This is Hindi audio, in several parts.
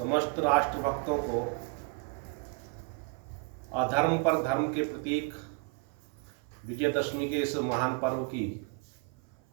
समस्त राष्ट्र भक्तों को अधर्म पर धर्म के प्रतीक विजयदशमी के इस महान पर्व की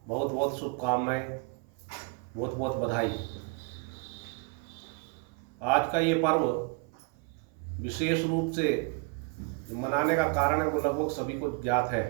बहुत बहुत शुभकामनाएं, बहुत बहुत बधाई। आज का ये पर्व विशेष रूप से मनाने का कारण है वो लगभग सभी को ज्ञात है।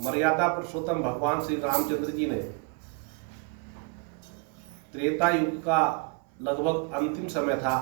मर्यादा पुरुषोत्तम भगवान श्री रामचंद्र जी ने त्रेता युग का लगभग अंतिम समय था,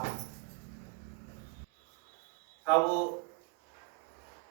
तब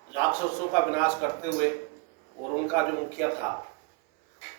राक्षसों का विनाश करते हुए और उनका जो मुखिया था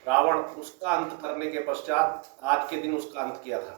रावण, उसका अंत करने के पश्चात आज के दिन उसका अंत किया था।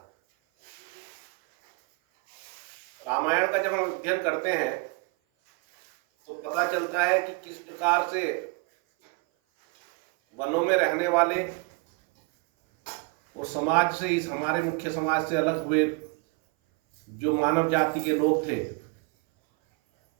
रामायण का जब हम अध्ययन करते हैं तो पता चलता है कि किस प्रकार से वनों में रहने वाले और समाज से, इस हमारे मुख्य समाज से अलग हुए जो मानव जाति के लोग थे,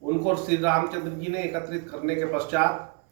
उनको श्री रामचंद्र जी ने एकत्रित करने के पश्चात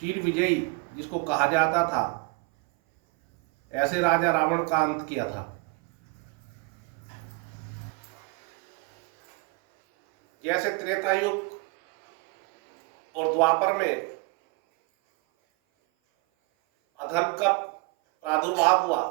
चीर विजयी जिसको कहा जाता था, ऐसे राजा रावण का अंत किया था। जैसे त्रेता युग और द्वापर में अधर्म का प्रादुर्भाव हुआ,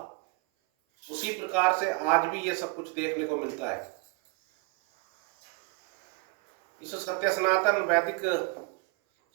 उसी प्रकार से आज भी ये सब कुछ देखने को मिलता है। इस सत्य सनातन वैदिक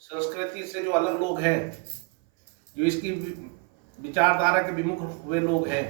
संस्कृति से जो अलग लोग हैं, जो इसकी विचारधारा के विमुख हुए लोग हैं,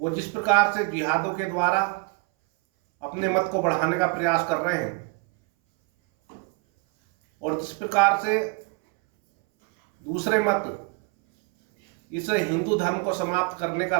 वो जिस प्रकार से जिहादों के द्वारा अपने मत को बढ़ाने का प्रयास कर रहे हैं और जिस प्रकार से दूसरे मत इस हिंदू धर्म को समाप्त करने का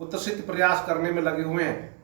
कुत्सित प्रयास करने में लगे हुए हैं,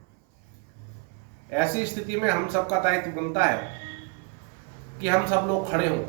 ऐसी स्थिति में हम सबका दायित्व बनता है कि हम सब लोग खड़े हों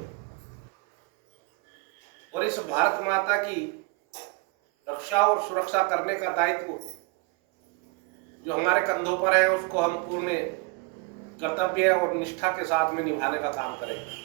और इस भारत माता की रक्षा और सुरक्षा करने का दायित्व जो हमारे कंधों पर है, उसको हम पूर्ण कर्तव्य और निष्ठा के साथ में निभाने का काम करें।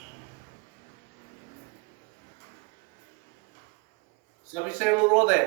सभी से अनुरोध है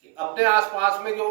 कि अपने आसपास में जो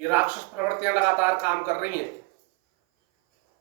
ये राक्षस प्रवृत्तियां लगातार काम कर रही हैं,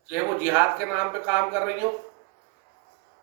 चाहे वो जिहाद के नाम पे काम कर रही हो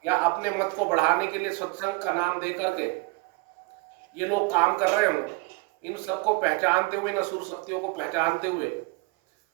या अपने मत को बढ़ाने के लिए सत्संग का नाम दे करके ये लोग काम कर रहे हो, इन सबको पहचानते हुए, इन असुर शक्तियों को पहचानते हुए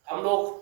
हम लोग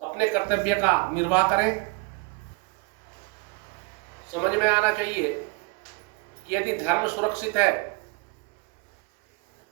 अपने कर्तव्य का निर्वाह करें। समझ में आना चाहिए कि यदि धर्म सुरक्षित है,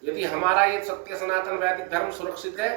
यदि हमारा ये सत्य सनातन वैदिक धर्म सुरक्षित है,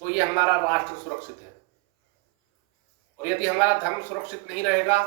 तो ये हमारा राष्ट्र सुरक्षित है। और यदि हमारा धर्म सुरक्षित नहीं रहेगा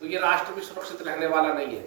तो ये राष्ट्र भी सुरक्षित रहने वाला नहीं है।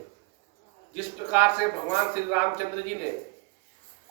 जिस प्रकार से भगवान श्री रामचंद्र जी ने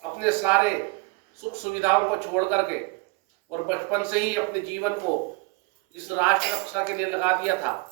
अपने सारे सुख सुविधाओं को छोड़ करके और बचपन से ही अपने जीवन को इस राष्ट्र रक्षा के लिए लगा दिया था,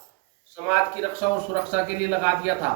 समाज की रक्षा और सुरक्षा के लिए लगा दिया था।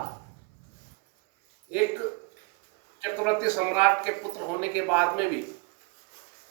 एक चक्रवर्ती सम्राट के पुत्र होने के बाद में भी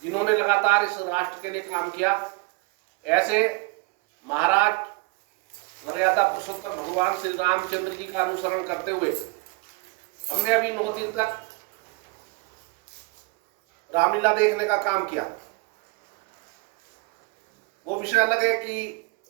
जिन्होंने लगातार इस राष्ट्र के लिए काम किया, ऐसे महाराज मर्यादा पुरुषोत्तम भगवान श्री रामचंद्र जी का अनुसरण करते हुए हमने अभी 9 दिन तक रामलीला देखने का काम किया। वो विषय अलग है कि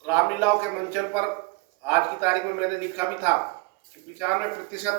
रामलीलाओं के मंचन पर आज की तारीख में मैंने लिखा भी था कि 95%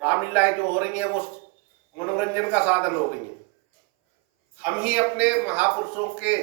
रामलीलाएं जो हो रही हैं वो मनोरंजन का साधन हो गई हैं। हम ही अपने महापुरुषों के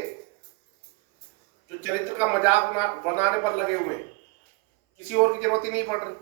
जो चरित्र का मजाक बनाने पर लगे हुए हैं, किसी और की जरूरत ही नहीं पड़ रही।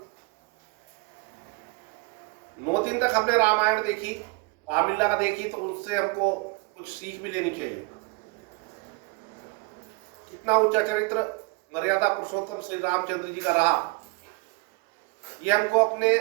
9 दिन तक हमने रामायण देखी, रामलीला का देखी, तो उससे हमको कुछ सीख भी लेनी चाहिए। कितना ऊंचा चरित्र मर्यादा पुरुषोत्तम श्री रामचंद्र जी का रहा, ये हमको अपने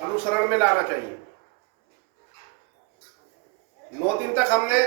अनुसरण में लाना चाहिए। 9 दिन तक हमने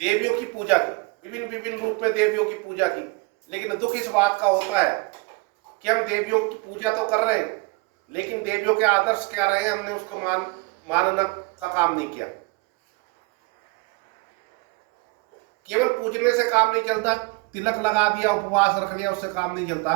देवियों की पूजा की, विभिन्न विभिन्न रूप में देवियों की पूजा की, लेकिन दुख इस बात का होता है कि हम देवियों की पूजा तो कर रहे हैं, लेकिन देवियों के आदर्श क्या रहे, हमने उसको मानना का काम नहीं किया। केवल पूजने से काम नहीं चलता, तिलक लगा दिया, उपवास रख लिया, उससे काम नहीं चलता।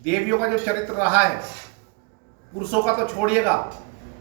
देवियों का जो चरित्र रहा है पुरुषों का तो छोड़िएगा,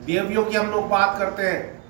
देवियों की हम लोग बात करते हैं,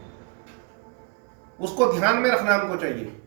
उसको ध्यान में रखना हमको चाहिए।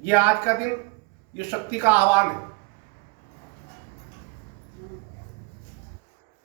ये आज का दिन, ये शक्ति का आह्वान है।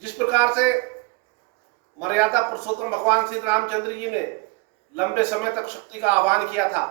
जिस प्रकार से मर्यादा पुरुषोत्तम भगवान श्री रामचंद्र जी ने लंबे समय तक शक्ति का आह्वान किया था,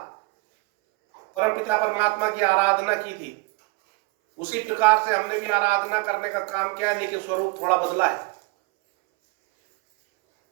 परमपिता परमात्मा की आराधना की थी, उसी प्रकार से हमने भी आराधना करने का काम किया है, लेकिन स्वरूप थोड़ा बदला है।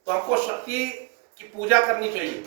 तो हमको शक्ति की पूजा करनी चाहिए।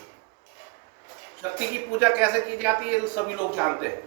शक्ति की पूजा कैसे की जाती है सभी लोग जानते हैं।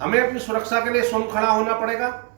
हमें अपनी सुरक्षा के लिए स्वयं खड़ा होना पड़ेगा।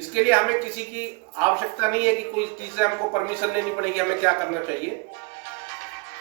इसके लिए हमें किसी की आवश्यकता नहीं है कि कोई चीज से हमको परमिशन लेनी पड़ेगी हमें क्या करना चाहिए।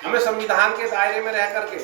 हमें संविधान के दायरे में रह करके,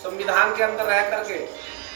संविधान के अंदर रह करके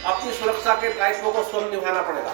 अपनी सुरक्षा के दायित्वों को स्वयं निभाना पड़ेगा।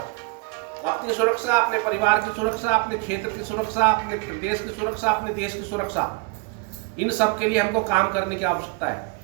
अपनी सुरक्षा, अपने परिवार की सुरक्षा, अपने क्षेत्र की सुरक्षा, अपने प्रदेश की सुरक्षा, अपने देश की सुरक्षा, इन सब के लिए हमको काम करने की आवश्यकता है।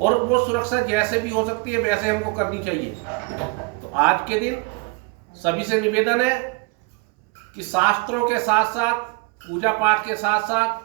और वो सुरक्षा जैसे भी हो सकती है वैसे हमको करनी चाहिए। तो आज के दिन सभी से निवेदन है कि शास्त्रों के साथ साथ, पूजा पाठ के साथ साथ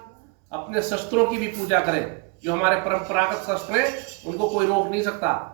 अपने शस्त्रों की भी पूजा करें। जो हमारे परंपरागत शस्त्र हैं उनको कोई रोक नहीं सकता।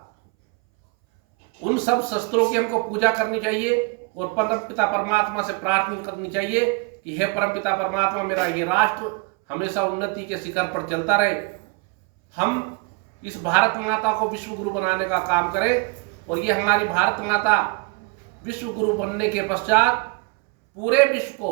उन सब शस्त्रों की हमको पूजा करनी चाहिए और परमपिता परमात्मा से प्रार्थना करनी चाहिए कि हे परमपिता परमात्मा, मेरा ये राष्ट्र हमेशा उन्नति के शिखर पर चलता रहे। हम इस भारत माता को विश्व गुरु बनाने का काम करें और ये हमारी भारत माता विश्व गुरु बनने के पश्चात पूरे विश्व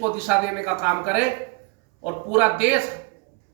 को दिशा देने का काम करे और पूरा देश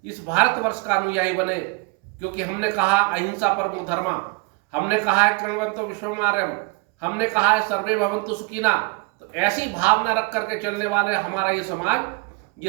इस भारतवर्ष का अनुयायी बने। क्योंकि हमने कहा अहिंसा परमो धर्मा, हमने कहा है कर्मवंतो विश्वमार्यम, हमने कहा है सर्वे भवन्तु सुखिना। तो ऐसी भावना रख करके चलने वाले हमारा ये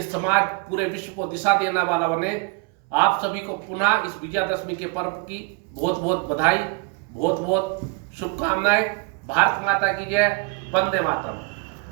समाज पूरे विश्व को दिशा देने वाला बने। आप सभी को पुनः इस विजयादशमी के पर्व की बहुत बहुत बधाई, बहुत बहुत शुभकामनाएं। भारत माता की जय। वंदे मातरम।